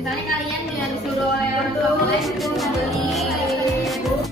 Misalnya kalian yang disuruh oleh orang tua kalian bisa beli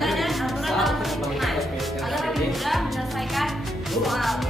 dan aturan dalam perhitungan agar lebih mudah menyelesaikan soal.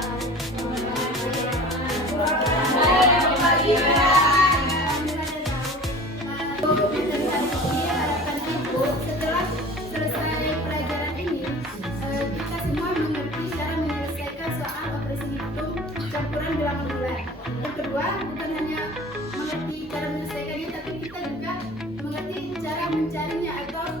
Mencarinya atau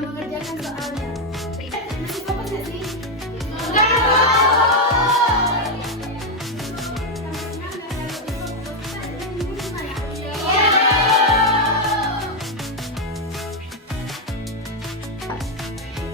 mengerjakan soalnya. Masih fokus nggak sih?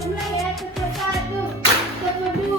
Mulai ya, step 1, step 2,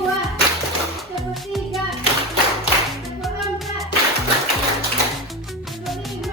step 3, step 4, step 5.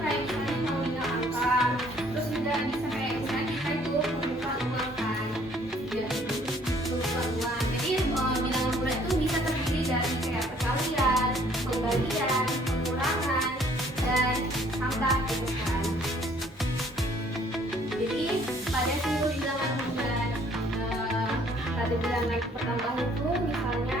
Bilangan pertambahan itu misalnya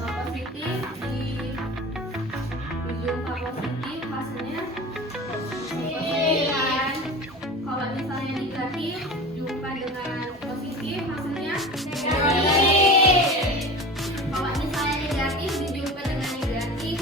positif dijumpa positif hasilnya positif kan. Kalau misalnya negatif jumpa dengan positif hasilnya negatif. Kalau misalnya negatif dijumpa dengan negatif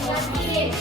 negatif.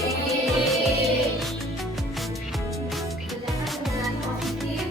Sedangkan dengan positif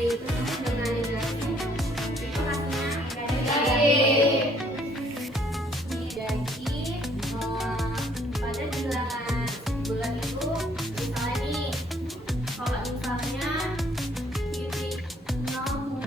ditambah dengan negatif pada bilangan bulan itu misalnya nih, kalau misalnya titik 0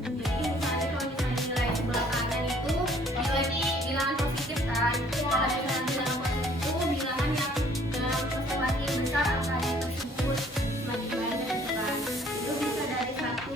jadi misalnya kalau misalnya nilai sebelah kanan itu nilai di bilangan positif kan. Kalau misalnya bilangan positif itu bilangan yang dalam semakin besar angkanya tersebut semakin banyak kan. Itu bisa dari 1,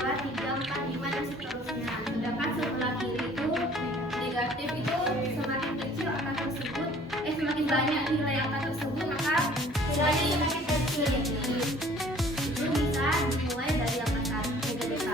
2, 3, 4, 5 dan seterusnya. Sedangkan sebelah kiri itu negatif itu semakin kecil angka tersebut, semakin banyak nilai angka tersebut maka semakin kecil. Itu bisa dimulai dari angka 1, negatif 1,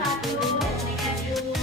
negatif 2,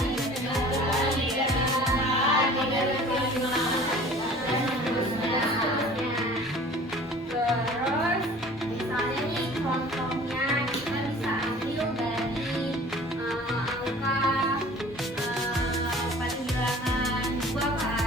negatif 3, negatif 5, dan seterusnya. Terus misalnya nih contohnya kita bisa ambil dari angka pada bilangan 2 kan.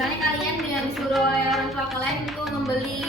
Misalnya kalian disuruh oleh orang tua kalian untuk membeli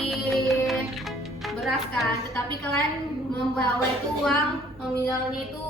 beras kan, tetapi kalian membawa itu uang nominalnya itu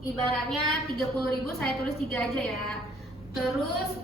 ibaratnya 30.000, saya tulis 3 aja ya. Terus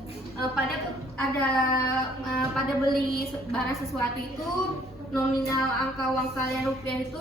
pada beli barang sesuatu itu nominal angka uang kalian rupiah itu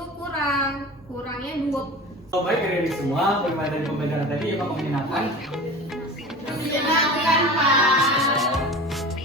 kurangnya 2. Baik dari semua, bagaimana dari pembelajaran tadi ya Pak, menyenangkan? Menyenangkan, Pak.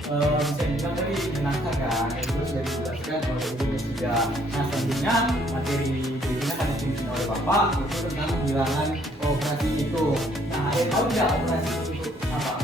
Bisa dibilang tadi menyenangkan kan, itu sudah dijelaskan oleh Ibu dan juga. Nah selanjutnya materi berikutnya akan dipimpin oleh Bapak, itu tentang bilangan operasi itu. Nah ada yang tahu nggak operasi itu apa?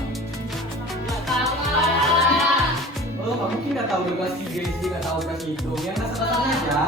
Oh, kamu mungkin nggak tahu operasi itu, nggak tahu operasi itu. Yang asal-asalnya aja.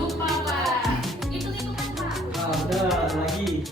Lupa Pak. Hitung-hitungan Pak. Nah, udah lagi.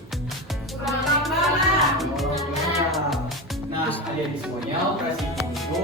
Nah, adik-adik semuanya, operasi hitung itu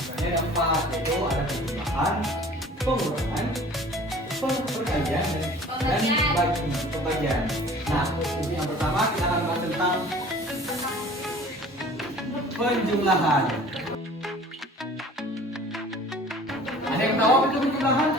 sebenarnya ada 4, yaitu ada penjumlahan, pengurangan, perkalian, dan pembagian. Nah, ini yang pertama kita akan bahas tentang penjumlahan. Ada yang tahu apa itu penjumlahan?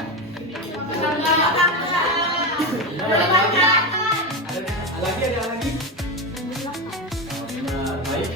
Ada lagi? Benar, baik.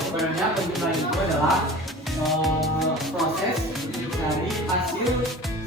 Sebenarnya penjumlahan itu adalah proses mencari hasil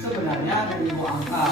sebenarnya dari dua angka.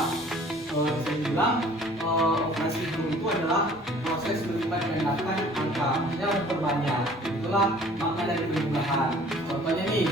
Bisa dibilang operasi hitung itu adalah proses melipat gandakan angka, maksudnya memperbanyak. Itulah makna dari penjumlahan. Contohnya nih,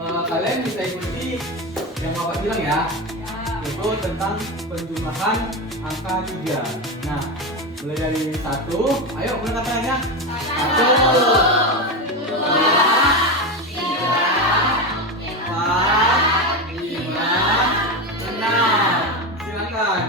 kalian bisa ikuti yang Bapak bilang ya, itu tentang penjumlahan angka 3. Nah, mulai dari 1, ayo mulai katanya. 1, 2, 3, 4, 5, 6. Silakan.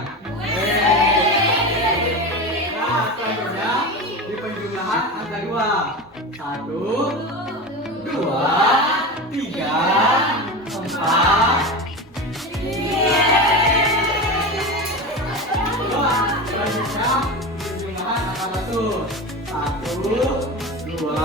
Nah, selanjutnya di penjumlahan angka 2. 1, 2, 3, 4. Selanjutnya penjumlahan angka 1. 1, 2,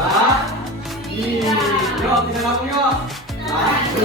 3. Yuk kita gabung yuk. 1,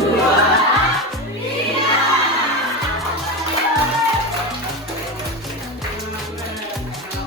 2, 3.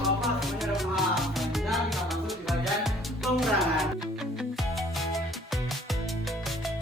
Bapak semuanya udah paham. Selanjutnya kita masuk di bagian pengurangan.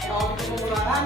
Kalau itu pengurangan,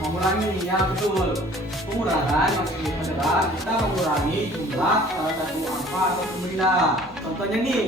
mengurangi, ya betul. Pengurangan maksudnya adalah kita mengurangi jumlah salah satu angka atau benda. Contohnya nih,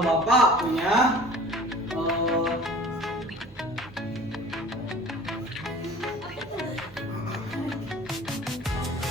Bapak punya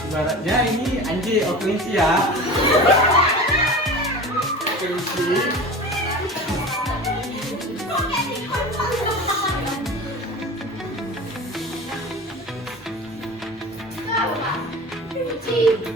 ibaratnya ini anjing atau kelinci ya. Kelinci.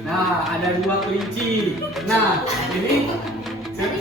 Nah, ada 2 kelinci. Nah, ini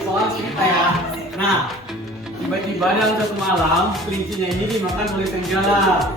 soal cerita ya. Nah, tiba-tiba dalam satu malam kelincinya ini dimakan oleh serigala.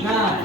Nah,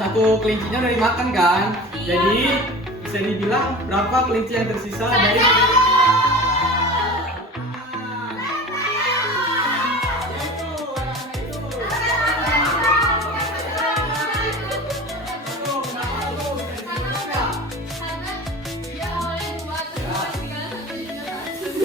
satu kelincinya udah dimakan kan? Jadi bisa dibilang berapa kelinci yang tersisa dari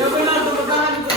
ya benar, tepuk tangan untuk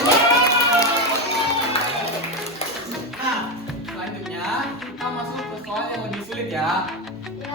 Nah, selanjutnya kita masuk ke soal yang lebih sulit ya.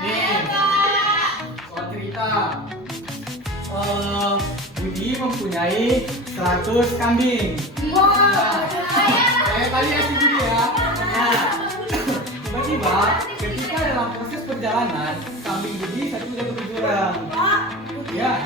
Nih, soal cerita. Budi mempunyai 100 kambing. Tadi ya si Budi ya. Nah, tiba-tiba ketika dalam proses perjalanan kambing Budi satu jatuh ke jurang. Ya.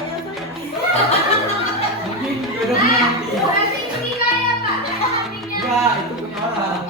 Mungkin jodohnya nanti. Enggak, itu punya orang.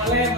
Boleh.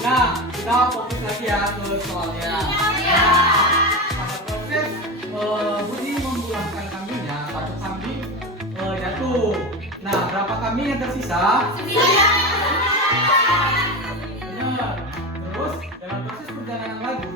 Nah, kita fokus lagi ya ke soalnya. Pada proses Budi memulangkan kambingnya, satu kambing jatuh kambing yang tersisa? 9. Benar. Terus dalam proses perjalanan lagi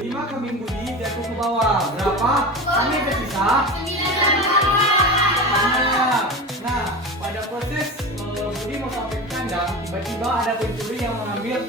5 kambing Budi jatuh ke bawah. Berapa kambing yang tersisa? 9. Nah, pada proses Budi mau sampai ke kandang, tiba-tiba ada pencuri yang mengambil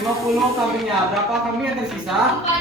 50 kambingnya. Berapa kambing yang tersisa? 4.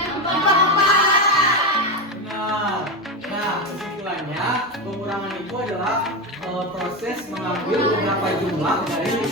Benar. Nah, kesimpulannya pengurangan itu adalah proses mengambil beberapa jumlah dari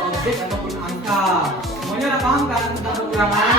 objek ataupun angka. Semuanya udah paham kan tentang pengurangan?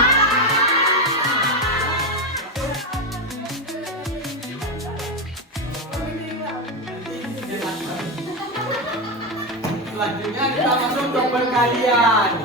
Selanjutnya kita masuk ke perkalian.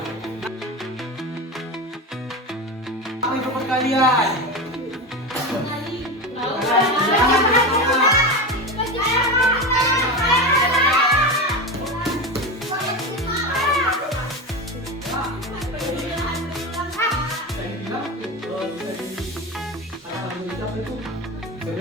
Apa itu perkalian?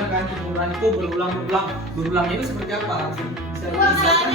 Kan pengurangan itu berulangnya itu seperti apa? Bisa dijelaskan?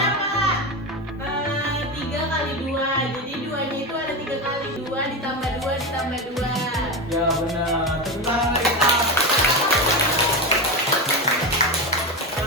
3 kali 2, jadi 2-nya itu ada 3 kali 2 ditambah 2 ditambah 2. Ya benar. Tepuk tangan lagi kita.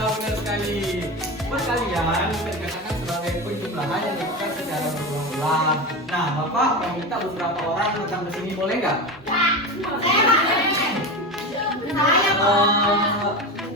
Benar sekali. Perkalian bisa dikatakan sebagai penjumlahan yang dilakukan secara berulang-ulang. Nah, Bapak mau minta beberapa orang datang ke sini, boleh nggak?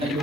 Ayo.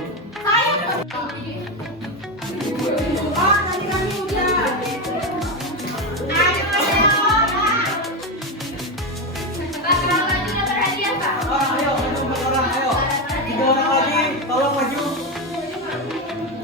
Ayo, empat orang, ayo. 3 orang lagi, tolong maju.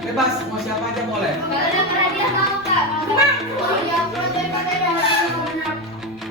Bebas, mau siapa aja boleh.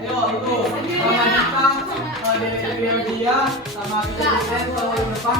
Ayo, itu sama Dita, Dede dia, sama Vincent, kalau yang depan.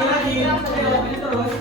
Lagi, ayo, ini terus.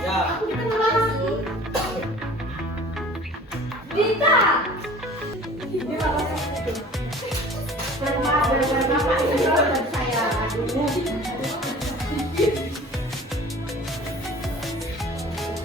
Ya.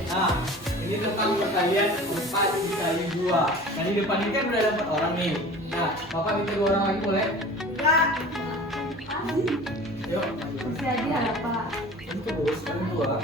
Nah, ini tentang perkalian 4 dikali 2. Nah, di depan ini kan udah ada 4 orang nih. Nah, Bapak minta 2 orang lagi boleh? Yuk, Masih aja Pak. ini terus, kalian 2.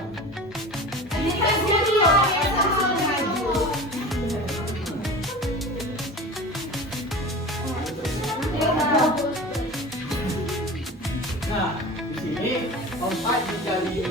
Nah, di sini 4 dikali,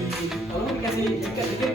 tolong dikasih dikit.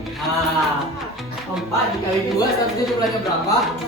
4 dikali 2, seharusnya jumlahnya berapa? 8.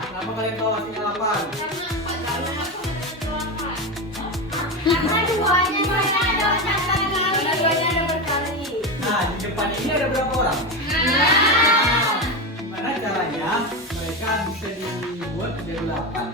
Kenapa kalian tahu hasilnya 8? Nah, di depan ini ada berapa orang? Gimana caranya mereka bisa dibuat menjadi 8?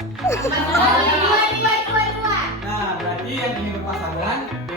Nah, berarti yang ingin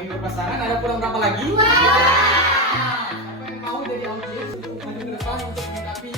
berpasangan ada kurang berapa lagi? Siapa yang mau jadi audiens untuk maju ke depan untuk melengkapi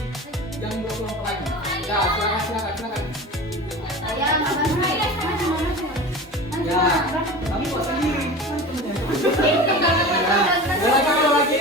yang 2 kelompok lagi? Ya, silakan. Ya, kamu kok sendiri? Ya, kalau lagi.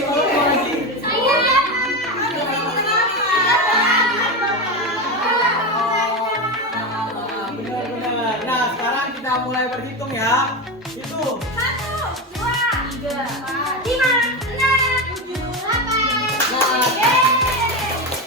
Benar. Nah, sekarang kita mulai berhitung ya. Itu 1, 2, 3, 4, 5, 6, 7, 8.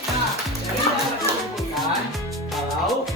Nah, jadi dapat disimpulkan kalau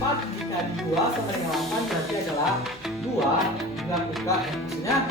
4 dikali 2 sama dengan 8 berarti adalah 2 dilakukan, maksudnya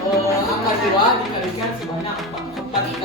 angka 2 dikalikan sebanyak 4 2 kali 2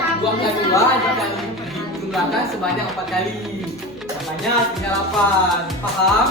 dijumlahkan sebanyak 4 kali, makanya hasilnya 8. Paham?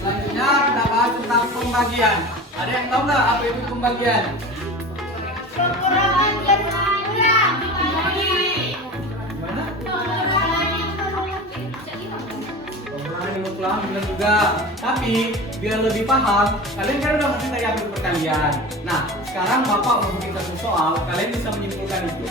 Selanjutnya kita bahas tentang pembagian. Ada yang tahu nggak apa itu pembagian? Gimana? Pengurangan yang ulang benar juga. Tapi biar lebih paham, kalian kan udah ngerti tadi ambil perkalian. Nah, sekarang Bapak mau bikin satu soal, kalian bisa menyimpulkan itu.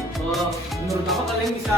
Menurut Bapak kalian bisa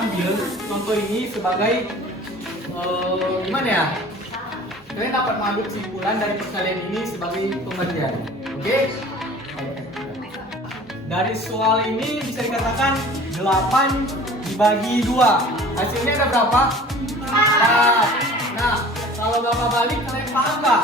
ambil contoh ini sebagai gimana ya? Kalian dapat mengambil kesimpulan dari perkalian ini sebagai pembandingan. Oke? Dari soal ini bisa dikatakan 8 dibagi 2. Hasilnya ada berapa? 4. Nah, kalau Bapak balik kalian paham nggak?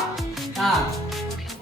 Nah,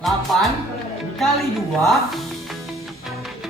8 dikali 2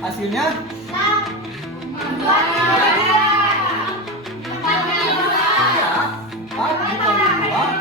hasilnya 4 dikali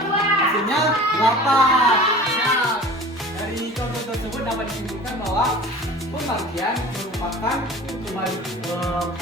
2 hasilnya 8. Nah, dari contoh tersebut dapat disimpulkan bahwa pembagian merupakan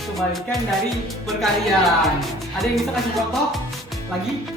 kebalikan dari perkalian. Ada yang bisa kasih contoh lagi?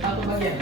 Satu bagian.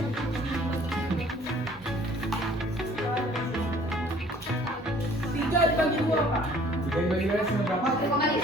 3 dibagi 2 Pak. 3 dibagi 2 hasilnya berapa? Bagi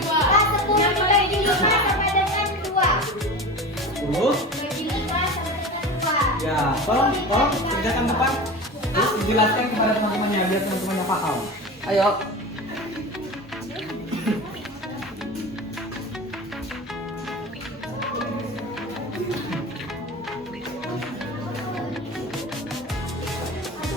2. 10 dibagi 5 sama dengan 2. 10. Bagi 5 sama dengan 2. Ya, tolong kerjakan depan. Terus dijelaskan kepada teman-temannya biar teman-temannya paham. Ayo.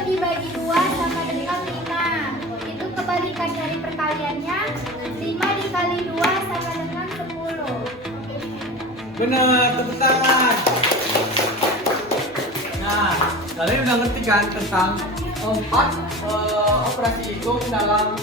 Dibagi 2 sama dengan 5. Itu kebalikan dari perkaliannya. 5 dikali 2 sama dengan 10. Benar, tepuk tangan. Nah, kalian udah ngerti kan tentang 4 operasi hitung dalam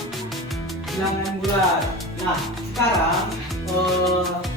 bilangan bulat. Nah, sekarang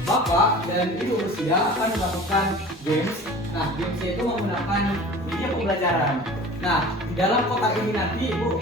Bapak dan Ibu Rusia akan melakukan games. Nah, gamesnya itu menggunakan media pembelajaran. Nah, di dalam kotak ini nanti Ibu,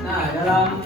nah dalam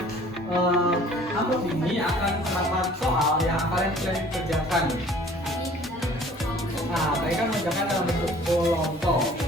amplop ini akan terdapat soal yang kalian kerjakan. Nah, mereka mengerjakan dalam bentuk kelompok.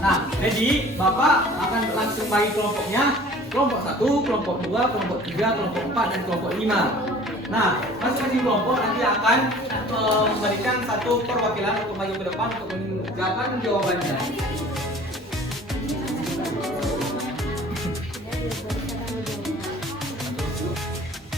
Nah, jadi Bapak akan langsung bagi kelompoknya. Kelompok 1, kelompok 2, kelompok 3, kelompok 4, dan kelompok 5. Nah, masing-masing kelompok nanti akan memberikan satu perwakilan untuk maju ke depan untuk menunjukkan jawabannya.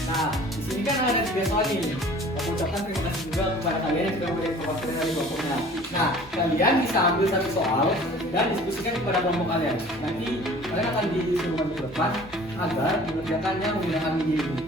Nah, di sini kan ada 3 soal ini. Aku ucapkan terima kasih juga kepada kalian yang sudah memberikan perwakilan dari kelompoknya. Nah, kalian bisa ambil satu soal dan diskusikan kepada kelompok kalian. Nanti kalian akan disuruh maju ke depan agar mengerjakannya menggunakan media ini.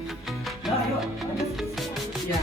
Nah, ayo, lanjut. Ya.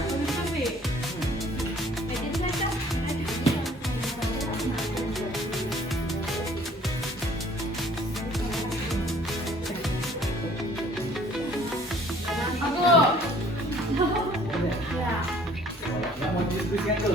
Nggak mau diskusikan tuh.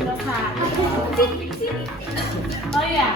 Oh iya.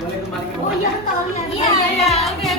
Boleh kembali ke Oh bawah. iya, betul ya. Iya. Oke.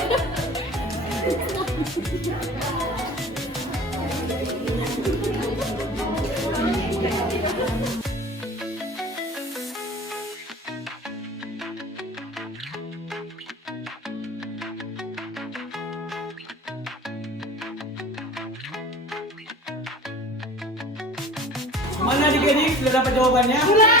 Mana adik-adik sudah dapat jawabannya? Baik.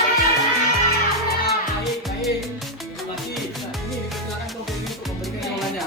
Terima kasih. Nah, ini dipersilakan kelompok ini untuk memberikan jawabannya.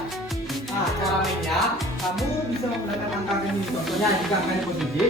Nah, cara mainnya, kamu bisa menggunakan angka ini. Contohnya jika angkanya positif,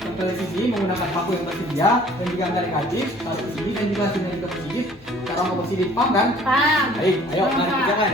contoh di sini menggunakan paku yang tersedia, dan jika angka negatif, taruh di sini, dan jika hasilnya juga positif, cara mau positif, paham kan? Paham. Baik, ayo mari kerjakan.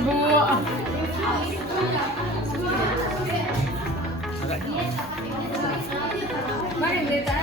Bu. Mari kita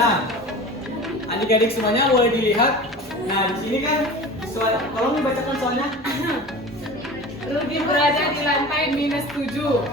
Nah, adik-adik semuanya boleh dilihat. Nah, di sini kan soal, tolong dibacakan soalnya. Rudy berada di lantai -7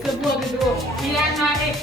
sebuah gedung. Dia naik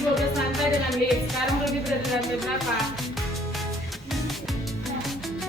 12 lantai dengan lift. Sekarang Rudy berada di lantai berapa?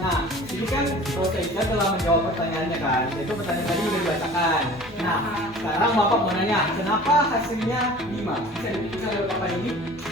Nah, ini kan Rosaida telah menjawab pertanyaannya kan. Itu pertanyaan tadi udah dibacakan. Nah, sekarang Bapak mau nanya, kenapa hasilnya 5? Bisa dari Bapak ini?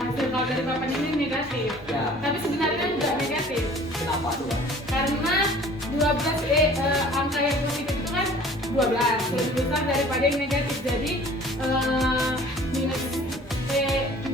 Hasil kalau dari papan ini negatif. Ya. Tapi sebenarnya enggak negatif. Kenapa tuh, Pak? Karena 12 angka yang positif itu kan 12 lebih besar daripada yang negatif. Jadi minus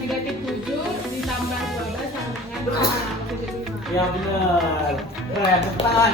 negatif 7 ditambah 12 sama dengan 5 positif 5. Ya benar. Keren, tepuk tangan.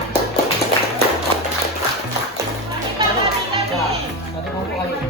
Ya, satu kelompok lagi.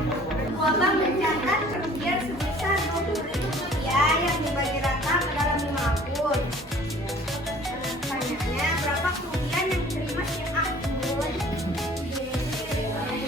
Wabah mencatat kerugian sebesar 20.000 rupiah yang dibagi rata ke dalam 5 akun. Pertanyaannya, berapa kerugian yang diterima setiap akun?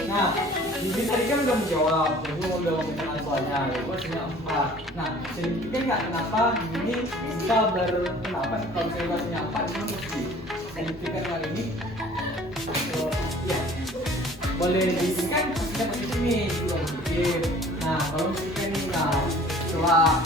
Nah, Bibi tadi kan udah menjawab, Ibu udah memecahkan soalnya, Ibu hasilnya 4. Nah, bisa dibuktikan nggak kenapa ini bisa berpendapat kalau saya hasilnya 4 itu positif? Bisa dibuktikan kali ini? Ya, boleh dibuktikan hasilnya positif nih, juga positif. Nah, kalau buktikan nih, nah, coba.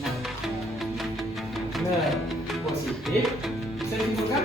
Nah, benar, positif. Bisa dibuktikan?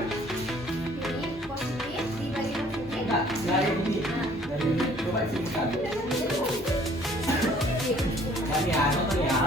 Ini positif dibagi positif. Enggak, dari ini. Dari ini, coba simpulkan. Dan ya, nonton ya.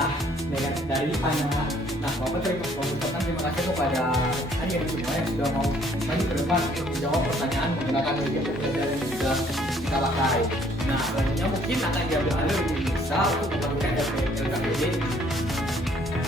Dari pandangan. Nah, Bapak mengucapkan terima kasih kepada adik-adik semua yang sudah mau maju ke depan untuk menjawab pertanyaan menggunakan media pembelajaran yang sudah kita pakai. Nah, selanjutnya mungkin akan diambil alih lebih bisa untuk membagikan LKPD.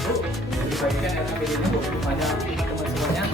Untuk dibagikan LKPD-nya kepada teman-teman semuanya.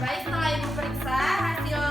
Baik, setelah Ibu periksa hasil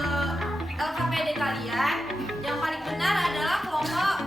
LKPD kalian, yang paling benar adalah kelompok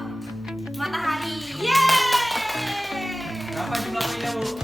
matahari. Yeay! Berapa jumlah poinnya, Bu?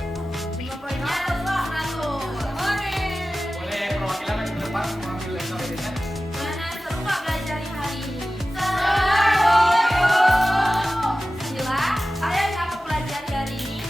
Jumlah poinnya adalah 100. Boleh perwakilan lagi ke depan mengambil LKPD-nya? Mana seru nggak belajar hari ini? Sila, ada yang apa pelajari hari ini?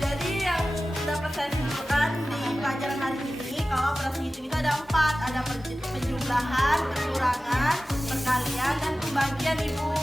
Jadi yang dapat saya simpulkan di pelajaran hari ini, kalau operasi hitung itu ada 4, ada penjumlahan, pengurangan, perkalian, dan pembagian, Ibu.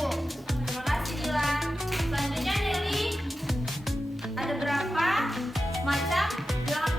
Terima kasih, Dila. Selanjutnya, Nelly. Ada berapa macam bilangan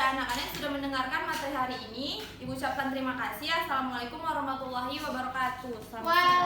kepada anak-anak yang sudah mendengarkan materi hari ini. Ibu ucapkan terima kasih. Assalamualaikum warahmatullahi wabarakatuh. Selamat siang.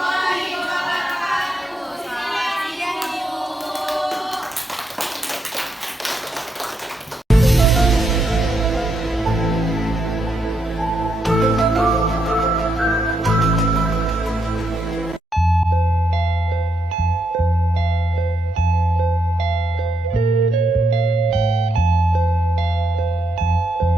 Waalaikumsalam.